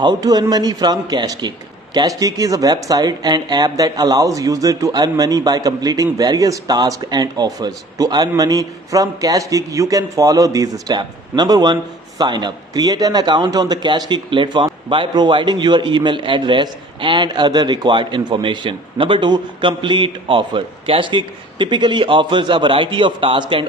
How to earn money from Cashkick. Cashkick is a website and app that allows users to earn money by completing various tasks and offers. To earn money from Cashkick, you can follow these steps. Number 1. Sign up. Create an account on the Cashkick platform by providing your email address and other required information. Number 2. Complete offer. Cashkick typically offers a variety of tasks and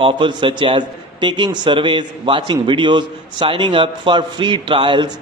offers such as taking surveys, watching videos, signing up for free trials,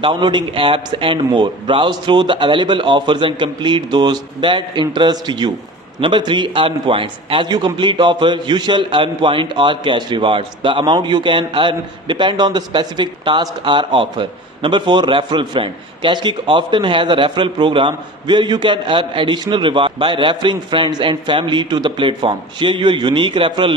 downloading apps and more. Browse through the available offers and complete those that interest you. Number 3. Earn points. As you complete offers, you shall earn point or cash rewards. The amount you can earn depend on the specific task or offer. Number 4. Referral friend. Cashkick often has a referral program where you can earn additional reward by referring friends and family to the platform. Share your unique referral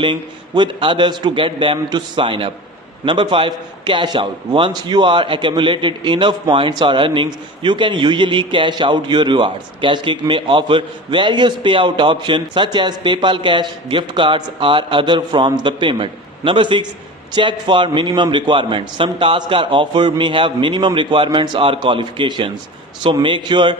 link with others to get them to sign up. Number 5. Cash out. Once you are accumulated enough points or earnings, you can usually cash out your rewards. Cashkick may offer various payout options such as PayPal Cash, gift cards or other forms of payment. Number 6. Check for minimum requirements. Some tasks are offered may have minimum requirements or qualifications, so make sure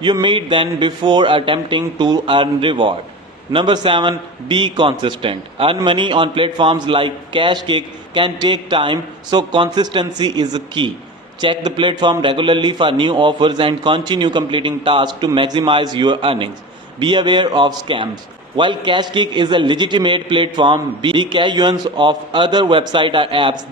you meet them before attempting to earn reward. Number 7. Be consistent. Earn money on platforms like Cashkick can take time, so consistency is a key. Check the platform regularly for new offers and continue completing tasks to maximize your earnings. Be aware of scams. While Cashkick is a legitimate platform, be cautious of other websites or apps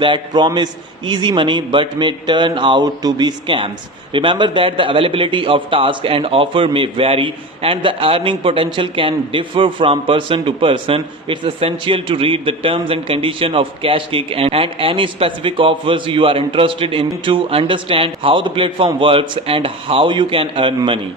that promise easy money but may turn out to be scams. Remember that the availability of tasks and offer may vary and the earning potential can differ from person to person. It's essential to read the terms and conditions of Cashkick and any specific offers you are interested in to understand how the platform works and how you can earn money.